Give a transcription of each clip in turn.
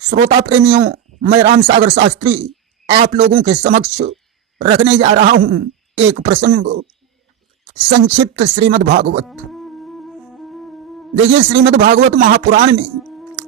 श्रोता प्रेमियों, मैं राम सागर शास्त्री आप लोगों के समक्ष रखने जा रहा हूं एक प्रसंग, संक्षिप्त श्रीमद् भागवत। देखिए, श्रीमद् भागवत महापुराण में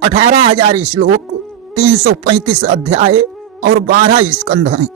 18,000 श्लोक, 335 अध्याय और 12 स्कंध हैं।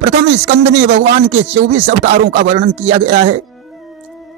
प्रथम स्कंध में भगवान के 24 अवतारों का वर्णन किया गया है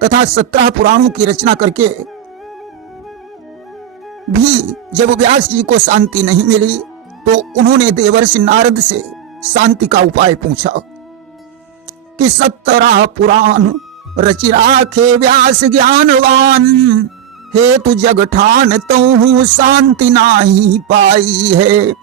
तथा 17 पुराणों की रचना करके भी जब व्यास जी को शांति नहीं मिली तो उन्होंने देवर्षि नारद से शांति का उपाय पूछा कि 17 पुराण रचि राखे व्यास ज्ञानवान, हेतु जग ठान तहु शांति नाही पाई है।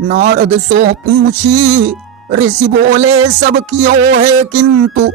नारद सो पूछी, ऋषि बोले सब कियो है, किंतु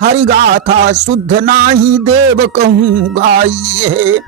हरि गाथा शुद्ध नाही देव कहूं गाई है।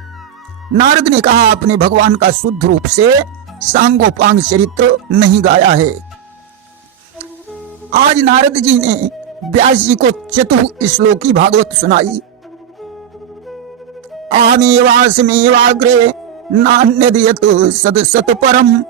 नारद ने कहा, अपने भगवान का शुद्ध रूप से सांगोपांग चरित्र नहीं गाया है। आज नारद जी ने व्यास जी को चतुश्लोकी भागवत सुनाई। आमेवास्मेवाग्रे नान्यदयत सदसत परम,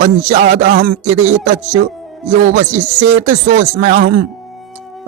पंचादहम यदेतच्च यो वशिष्येत सोऽस्म्यहम्।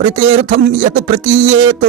ऋतेर्थम यत प्रतीयेत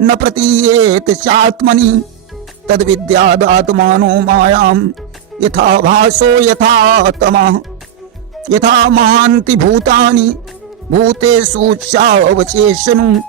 न प्रतीयेत चात्मनि, तद विद्यादात्मानो मायाम यथा भासो यथा तमः। यथा महान्ति भूतानि भूतेषु चावचेषनु,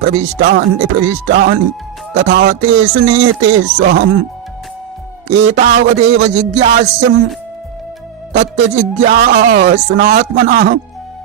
प्रविष्टानि प्रविष्टानि तथा तेषु नेतेष्वहम्। एतावदेव जिज्ञास्यम् तत्त्वजिज्ञासुनात्मनः,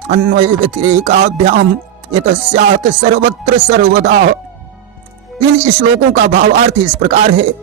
अन्वय व्यतिरेकाभ्याम यतस्यात् सर्वत्र सर्वदा। इन श्लोकों का भावार्थ इस प्रकार है।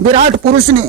विराट पुरुष ने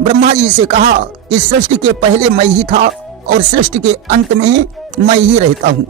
ब्रह्मा जी से कहा कि सृष्टि के पहले मैं ही था और सृष्टि के अंत में मैं ही रहता हूँ।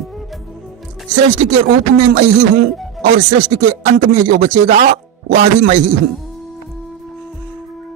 सृष्टि के रूप में मैं ही हूँ और सृष्टि के अंत में जो बचेगा वह भी मैं ही हूँ।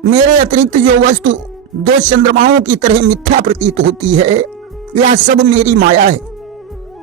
मेरे अतिरिक्त जो वस्तु दो चंद्रमाओं की तरह मिथ्या प्रतीत होती है, यह सब मेरी माया है।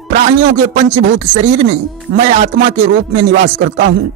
प्राणियों के पंचभूत शरीर में मैं आत्मा के रूप में निवास करता हूँ।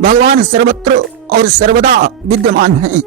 भगवान सर्वत्र और सर्वदा विद्यमान है।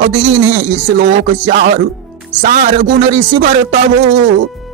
और दीन है इस लोक चार, सार गुण ऋषि वर तब,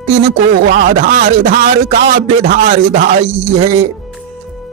तिनको आधार धार काव्य धार धाई है।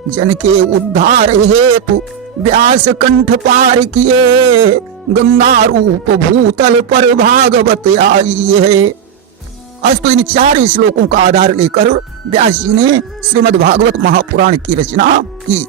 जन के उद्धार हेतु व्यास कंठ पार किए, गंगा रूप भूतल पर भागवत आई है। अस्तु इन 4 श्लोकों का आधार लेकर व्यास जी ने श्रीमद् भागवत महापुराण की रचना की।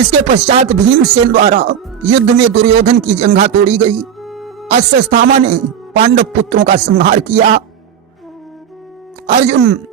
इसके पश्चात भीमसेन द्वारा युद्ध में दुर्योधन की जंघा तोड़ी गई। अश्वत्थामा ने पांडव पुत्रों का संहार किया। अर्जुन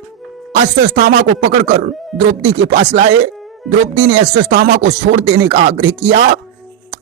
अश्वत्थामा को पकड़कर द्रौपदी के पास लाए। द्रौपदी ने अश्वत्थामा को छोड़ देने का आग्रह किया।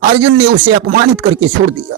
अर्जुन ने उसे अपमानित करके छोड़ दिया।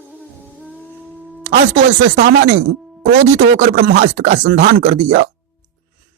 अस्तु अश्वत्थामा ने क्रोधित होकर ब्रह्मास्त्र का संधान कर दिया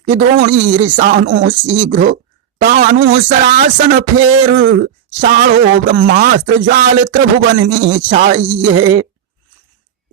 कि द्रोणी ऋषानो शीघ्र तानु सरासन फेर, शालो ब्रह्मास्त्र ज्वाल त्रिभुवन में छाई है।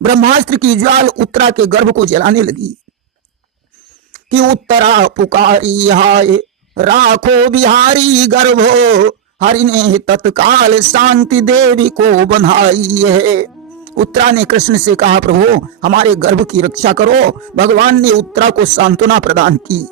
ब्रह्मास्त्र की ज्वाल उत्तरा के गर्भ को जलाने लगी कि उत्तरा पुकारी हाय, राखो बिहारी गर्भो, हरि ने तत्काल शांति देवी को बंधाई है। उत्तरा ने कृष्ण से कहा, प्रभु हमारे गर्भ की रक्षा करो। भगवान ने उत्तरा को सांत्वना प्रदान की।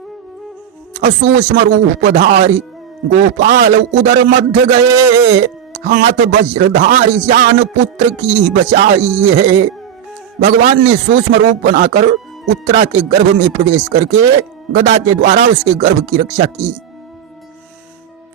सूक्ष्म रूपधारी गोपाल उदर मध्य गए, हाथ वज्रधारी जान पुत्र की बचाई है। भगवान ने सूक्ष्म रूप बनाकर उत्तरा के गर्भ में प्रवेश करके गदा के द्वारा उसके गर्भ की रक्षा की।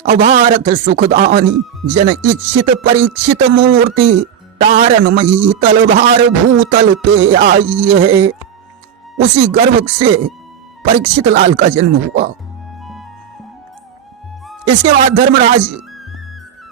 अभारत सुखदानी जन इच्छित परीक्षित मूर्ति, तारनमयी तलभार भूतल पे आई है। उसी गर्भ से परीक्षित लाल का जन्म हुआ। इसके बाद धर्मराज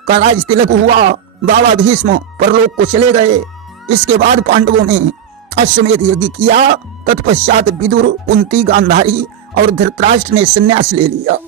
का राज तिलक हुआ। बाबा भीष्म परलोक को चले गए। इसके बाद पांडवों ने अश्वमेध यज्ञ किया। तत्पश्चात विदुर, कुंती, गांधारी और धृतराष्ट्र ने संन्यास ले लिया।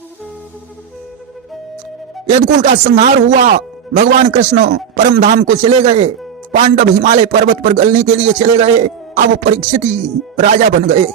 यदुकुल का संहार हुआ। भगवान कृष्ण परम धाम को चले गए। पांडव हिमालय पर्वत पर गलने के लिए चले गए। अब परीक्षित जी राजा बन गए।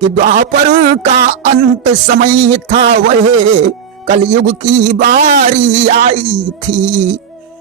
कि द्वापर का अंत समय था वह, कलयुग की बारी आई थी।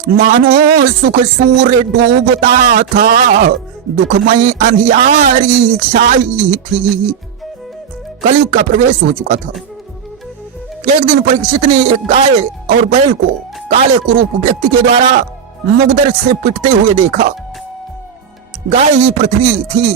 मानो सुख सूर्य डूबता था, दुखमय अंधियारी छाई थी। कलयुग का प्रवेश हो चुका था। एक दिन परीक्षित ने एक गाय और बैल को काले कुरूप व्यक्ति के द्वारा मुगदर से पिटते हुए देखा। गाय ही पृथ्वी थी,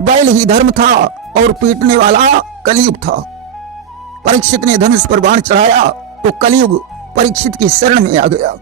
बैल ही धर्म था और पीटने वाला कलयुग था। परीक्षित ने धनुष पर बाण चढ़ाया तो कलयुग परीक्षित की शरण में आ गया।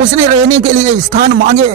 उसने रहने के लिए स्थान मांगे।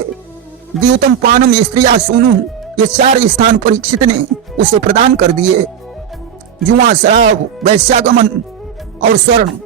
द्यूतम, पानम, स्त्रिया, सूनु, ये 4 स्थान परीक्षित ने उसे प्रदान कर दिए। जुआ, शराब, वैश्यागमन और स्वर्ण,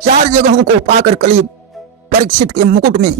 4 जगहों को पाकर कलयुग परीक्षित के मुकुट में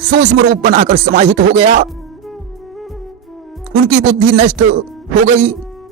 सूक्ष्म रूप बनाकर समाहित हो गया। उनकी बुद्धि नष्ट हो गई।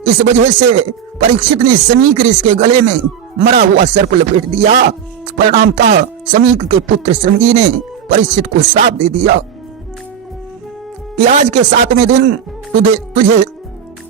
इस वजह से परीक्षित ने समीक ऋषि के गले में मरा हुआ सर्प लपेट दिया। परिणामतः समीक के पुत्र श्रृंगी ने परीक्षित को श्राप दे दिया कि आज के 7वें दिन तुझे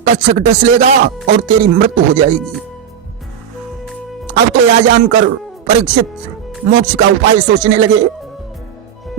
तक्षक डस लेगा और तेरी मृत्यु हो जाएगी। अब तो यह जानकर परीक्षित मोक्ष का उपाय सोचने लगे।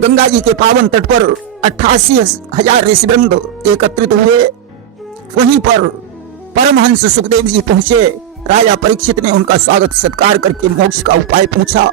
गंगा जी के पावन तट पर 88,000 ऋषिवृंद एकत्रित हुए। वहीं पर परमहंस सुखदेव जी पहुंचे। राजा परीक्षित ने उनका स्वागत सत्कार करके मोक्ष का उपाय पूछा।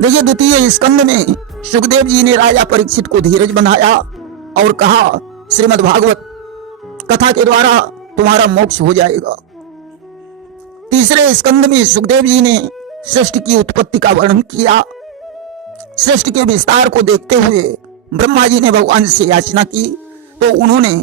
देखिए, 2 स्कंद में सुखदेव जी ने राजा परीक्षित को धीरज बनाया और कहा, श्रीमद् भागवत कथा के द्वारा तुम्हारा मोक्ष हो जाएगा। 3 स्कंद में सुखदेव जी ने सृष्टि की उत्पत्ति का वर्णन किया। सृष्टि के विस्तार को देखते हुए ब्रह्मा जी ने भगवान से याचना की तो उन्होंने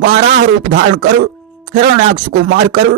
वाराह रूप धारण कर हिरण्याक्ष को मारकर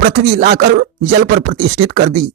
पृथ्वी लाकर जल पर प्रतिष्ठित कर दी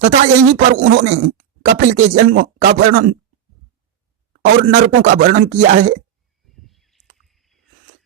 तथा यहीं पर उन्होंने कपिल के जन्म का वर्णन और नरकों का वर्णन किया है।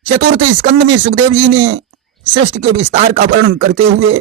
4 स्कंद में सुखदेव जी ने सृष्टि के विस्तार का वर्णन करते हुए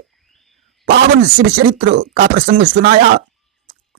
पावन शिव चरित्र का प्रसंग सुनाया,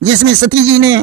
जिसमें सती जी ने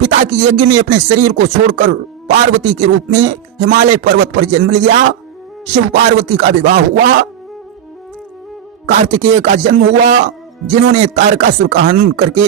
पिता की यज्ञ में अपने शरीर को छोड़कर पार्वती के रूप में हिमालय पर्वत पर जन्म लिया। शिव पार्वती का विवाह हुआ। कार्तिकेय का जन्म हुआ, जिन्होंने तारकासुर का हनन करके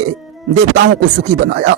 देवताओं को सुखी बनाया।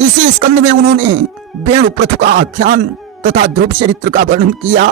इसी स्कंद में उन्होंने वेणुप्रथ का आख्यान तथा ध्रुव चरित्र का वर्णन किया।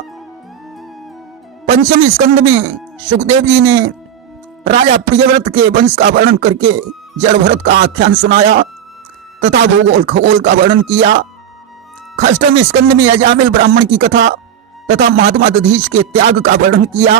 5वें स्कंद में सुखदेव जी ने राजा प्रियव्रत के वंश का वर्णन करके जड़ भरत का आख्यान सुनाया तथा भूगोल खगोल का वर्णन किया। 6वें स्कंद में अजामिल ब्राह्मण की कथा तथा महात्मा दधीच के त्याग का वर्णन किया।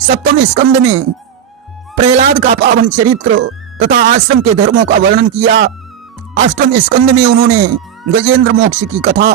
7वें स्कंद में प्रहलाद का पावन चरित्र तथा आश्रम के धर्मों का वर्णन किया। 8वें स्कंद में उन्होंने गजेंद्र मोक्ष की कथा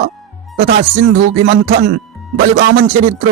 तथा सिंधु विमंथन बलिवामन चरित्र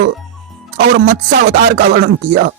और मत्स्यावतार का वर्णन किया।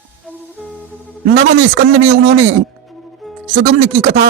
9वें स्कंद में उन्होंने सुदुम्न की कथा,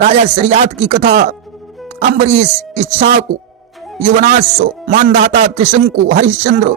राजा शरियात की कथा, अम्बरीश, इच्छाकु, युवनाश, मानधाता, त्रिशंकु, हरिश्चंद्र,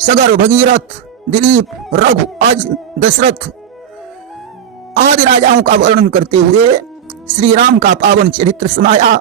सगर, भगीरथ, दिलीप, रघु, अज, दशरथ आदि राजाओं का वर्णन करते हुए श्री राम का पावन चरित्र सुनाया।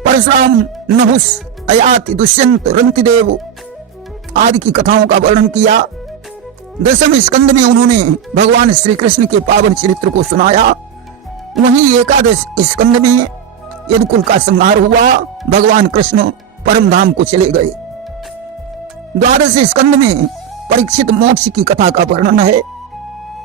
परशुराम, नहुस, अयाति, दुष्यंत, रंतिदेव आदि की कथाओं का वर्णन किया। 10वें स्कंद में उन्होंने भगवान श्री कृष्ण के पावन चरित्र को सुनाया। वहीं 11 स्कंद में यदुकुल का संहार हुआ। भगवान कृष्ण परम धाम को चले गए। 12 स्कंद में परीक्षित मोक्ष की कथा का वर्णन है।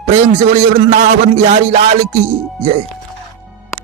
प्रेम से बोलिए वृंदावन बिहारी लाल की जय।